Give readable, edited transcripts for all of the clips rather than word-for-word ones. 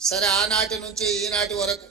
సరే, ఆనాటి నుంచి ఈనాటి వరకు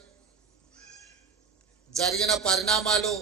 జరిగిన పరిణామాలు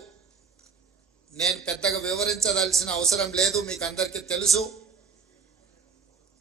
నేను పెద్దగా వివరించదలసిన అవసరం లేదు, మీకు అందరికీ తెలుసు.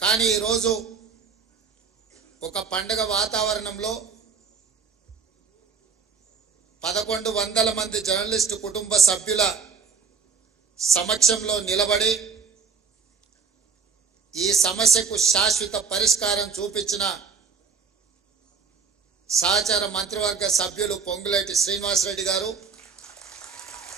కానీ ఈరోజు ఒక పండుగ వాతావరణంలో 1100 మంది జర్నలిస్టు కుటుంబ సభ్యుల సమక్షంలో నిలబడి ఈ సమస్యకు శాశ్వత పరిష్కారం చూపించిన సహచార మంత్రివర్గ సభ్యులు పొంగులేటి శ్రీనివాసరెడ్డి గారు,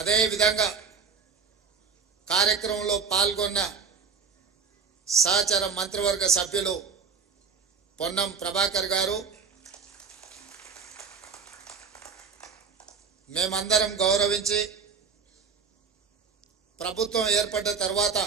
అదేవిధంగా కార్యక్రమంలో పాల్గొన్న సహచార మంత్రివర్గ సభ్యులు పొన్నం ప్రభాకర్ గారు, మేమందరం గౌరవించి ప్రభుత్వం ఏర్పడ్డ తర్వాత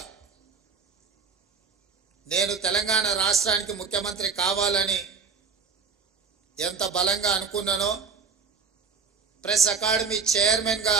నేను తెలంగాణ రాష్ట్రానికి ముఖ్యమంత్రి కావాలని ఎంత బలంగా అనుకున్నానో, ప్రెస్ అకాడమీ చైర్మన్గా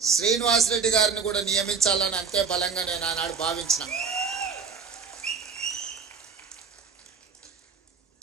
శ్రీనివాసరెడ్డి గారిని కూడా నియమించాలని అంతే బలంగా నేను ఆనాడు భావించిన.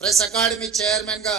ప్రెస్ అకాడమీ చైర్మన్గా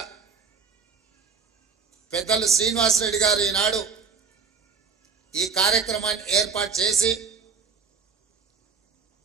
పెద్దలు శ్రీనివాసరెడ్డి గారు ఈనాడు ఈ కార్యక్రమాన్ని ఏర్పాటు చేసి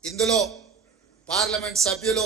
ఇందులో పార్లమెంట్ సభ్యులు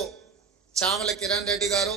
చామల కిరణ్ రెడ్డి గారు,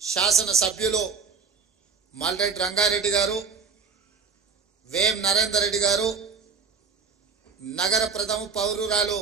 శాసన సభ్యులు మల్రెడ్డి రంగారెడ్డి గారు, వేం నరేందర్ రెడ్డి గారు, నగర ప్రథమ పౌరురాలు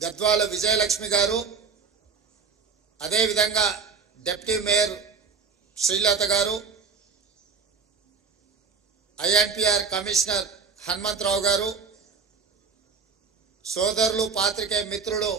గద్వాల విజయలక్ష్మి గారు, అదేవిధంగా డిప్యూటీ మేయర్ శ్రీలత గారు, ఐఎన్పిఆర్ కమిషనర్ హనుమంతరావు గారు, సోదరులు పాత్రికేయ మిత్రులు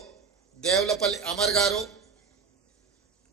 దేవులపల్లి అమర్ గారు,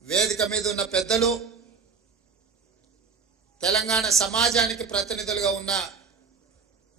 వేదిక మీద ఉన్న పెద్దలు, తెలంగాణ సమాజానికి ప్రతినిధులుగా ఉన్న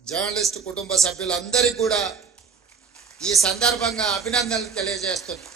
జర్నలిస్టు కుటుంబ సభ్యులందరికీ కూడా ఈ సందర్భంగా అభినందనలు తెలియజేస్తున్నాను.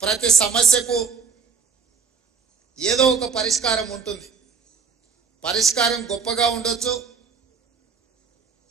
ప్రతి సమస్యకు ఏదో ఒక పరిష్కారం ఉంటుంది. పరిష్కారం గొప్పగా ఉండొచ్చు,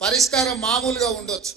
పరిష్కారం మామూలుగా ఉండొచ్చు.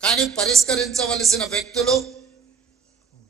కానీ పరిష్కరించవలసిన వ్యక్తులు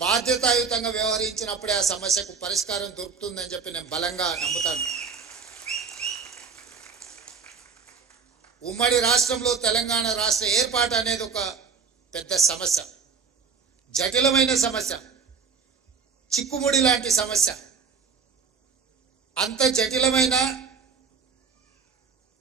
బాధ్యతాయుతంగా వ్యవహరించినప్పుడే ఆ సమస్యకు పరిష్కారం దొరుకుతుందని చెప్పి నేను బలంగా నమ్ముతాను. ఉమ్మడి రాష్ట్రంలో తెలంగాణ రాష్ట్ర ఏర్పాటు అనేది ఒక పెద్ద సమస్య, జటిలమైన సమస్య, చిక్కుముడి లాంటి సమస్య. అంత జటిలమైన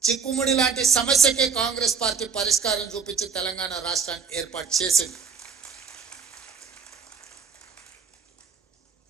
చిక్కుముడి లాంటి సమస్యకే కాంగ్రెస్ పార్టీ పరిష్కారం చూపించి తెలంగాణ రాష్ట్రాన్ని ఏర్పాటు చేసింది.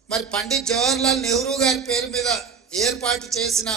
మరి పండిత్ జవహర్లాల్ నెహ్రూ గారి పేరు మీద ఏర్పాటు చేసిన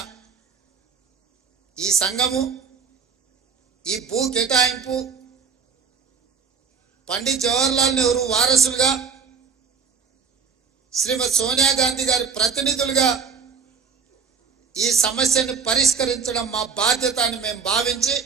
ఈ సంఘము, ఈ భూ కేటాయింపు పండిత్ జవహర్లాల్ నెహ్రూ వారసులుగా శ్రీమతి సోనియా గాంధీ గారి ప్రతినిధులుగా ఈ సమస్యను పరిష్కరించడం మా బాధ్యత అని మేము భావించి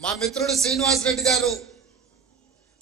మా మిత్రుడు శ్రీనివాసరెడ్డి గారు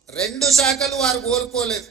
2 శాఖలు వారు కోరుకోలేదు.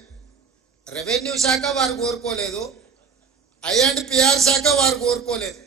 రెవెన్యూ శాఖ వారు కోరుకోలేదు, ఐఎండ్పిఆర్ శాఖ వారు కోరుకోలేదు.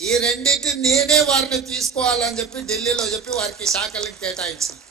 ఈ రెండింటిని నేనే వారిని తీసుకోవాలని చెప్పి ఢిల్లీలో చెప్పి వారికి శాఖలకు కేటాయించింది.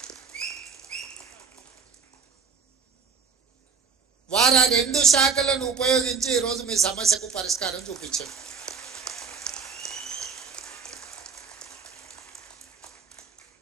వారు ఆ 2 శాఖలను ఉపయోగించి ఈరోజు మీ సమస్యకు పరిష్కారం చూపించారు.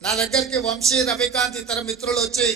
నా దగ్గరికి వంశీ, రవికాంత్ ఇతర మిత్రులు వచ్చి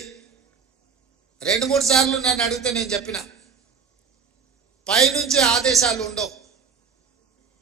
2-3 సార్లు నన్ను అడిగితే నేను చెప్పిన, పైనుంచి ఆదేశాలు ఉండవు.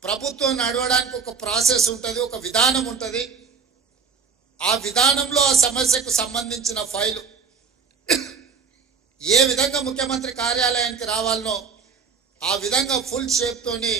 ప్రభుత్వం నడవడానికి ఒక ప్రాసెస్ ఉంటుంది, ఒక విధానం ఉంటుంది. ఆ విధానంలో ఆ సమస్యకు సంబంధించిన ఫైలు ఏ విధంగా ముఖ్యమంత్రి కార్యాలయానికి రావాలనో ఆ విధంగా ఫుల్ షేప్తోని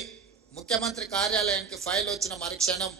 ముఖ్యమంత్రి కార్యాలయానికి ఫైల్ వచ్చిన మరుక్షణం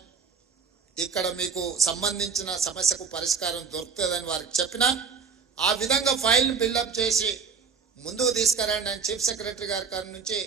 ఇక్కడ మీకు సంబంధించిన సమస్యకు పరిష్కారం దొరుకుతుందని వారికి చెప్పినా, ఆ విధంగా ఫైల్ బిల్డప్ చేసి ముందుకు తీసుకురండి అని చీఫ్ సెక్రటరీ గారి నుంచి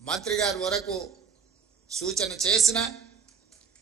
మంత్రి గారి వరకు సూచన చేసిన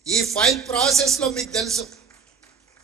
ఈ ఫైల్ ప్రాసెస్లో మీకు తెలుసు,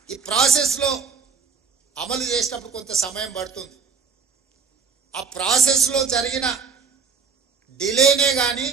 ఈ ప్రాసెస్లో అమలు చేసినప్పుడు కొంత సమయం పడుతుంది. ఆ ప్రాసెస్లో జరిగిన డిలేనే కానీ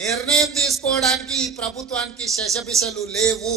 నిర్ణయం తీసుకోవడానికి ఈ ప్రభుత్వానికి శశబిశలు లేవు.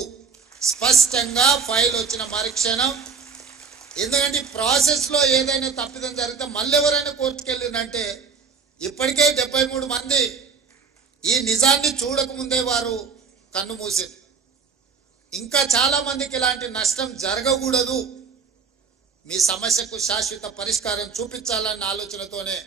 స్పష్టంగా ఫైల్ వచ్చిన మరుక్షణం, ఎందుకంటే ఈ ప్రాసెస్లో ఏదైనా తప్పిదం జరిగితే మళ్ళీ ఎవరైనా కోర్టుకు వెళ్ళిందంటే ఇప్పటికే 73 మంది ఈ నిజాన్ని చూడకముందే వారు కన్ను మూసారు. ఇంకా చాలా మందికి ఇలాంటి నష్టం జరగకూడదు, మీ సమస్యకు శాశ్వత పరిష్కారం చూపించాలన్న ఆలోచనతోనే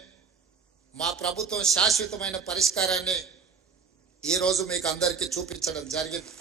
మా ప్రభుత్వం శాశ్వతమైన పరిష్కారాన్ని ఈరోజు మీకు అందరికీ చూపించడం జరిగింది.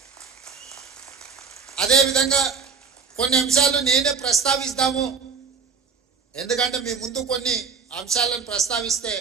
అదేవిధంగా కొన్ని అంశాలు నేనే ప్రస్తావిస్తాము, ఎందుకంటే మీ ముందు కొన్ని అంశాలను ప్రస్తావిస్తే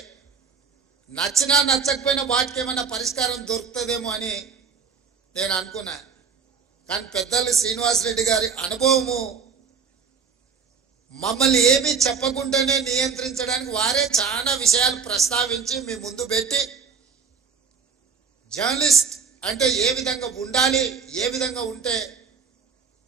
నచ్చినా నచ్చకపోయినా వాటికి ఏమైనా పరిష్కారం దొరుకుతుందేమో అని నేను అనుకున్నా. కానీ పెద్దలు శ్రీనివాసరెడ్డి గారి అనుభవము మమ్మల్ని ఏమీ చెప్పకుండానే నియంత్రించడానికి వారే చాలా విషయాలు ప్రస్తావించి మీ ముందు పెట్టి, జర్నలిస్ట్ అంటే ఏ విధంగా ఉండాలి, ఏ విధంగా ఉంటే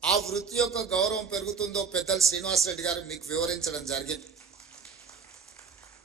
ఆ వృత్తి యొక్క గౌరవం పెరుగుతుందో పెద్దలు శ్రీనివాసరెడ్డి గారు మీకు వివరించడం జరిగింది.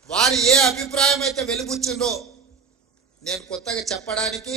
వారు ఏ అభిప్రాయం అయితే వెలుబుచ్చిందో నేను కొత్తగా చెప్పడానికి,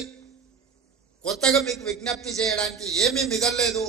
కొత్తగా మీకు విజ్ఞప్తి చేయడానికి ఏమీ మిగలలేదు.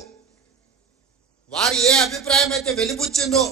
వారు ఏ అభిప్రాయం అయితే వెలిబుచ్చిందో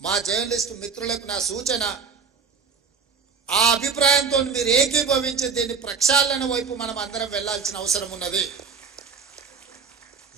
మా జర్నలిస్టు మిత్రులకు నా సూచన, ఆ అభిప్రాయంతో మీరు ఏకీభవించి దీన్ని ప్రక్షాళన వైపు మనం అందరం వెళ్లాల్సిన అవసరం ఉన్నది.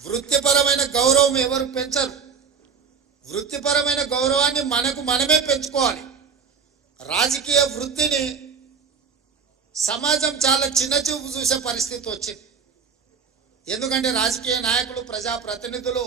వృత్తిపరమైన గౌరవం ఎవరు పెంచరు, వృత్తిపరమైన గౌరవాన్ని మనకు మనమే పెంచుకోవాలి. రాజకీయ వృత్తిని సమాజం చాలా చిన్నచూపు చూసే పరిస్థితి వచ్చింది. ఎందుకంటే రాజకీయ నాయకులు, ప్రజాప్రతినిధులు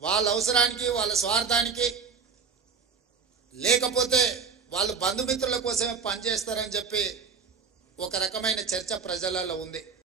వాళ్ళ అవసరానికి, వాళ్ళ స్వార్థానికి, లేకపోతే వాళ్ళ బంధుమిత్రుల కోసమే పనిచేస్తారని చెప్పి ఒక రకమైన చర్చ ప్రజలలో ఉంది.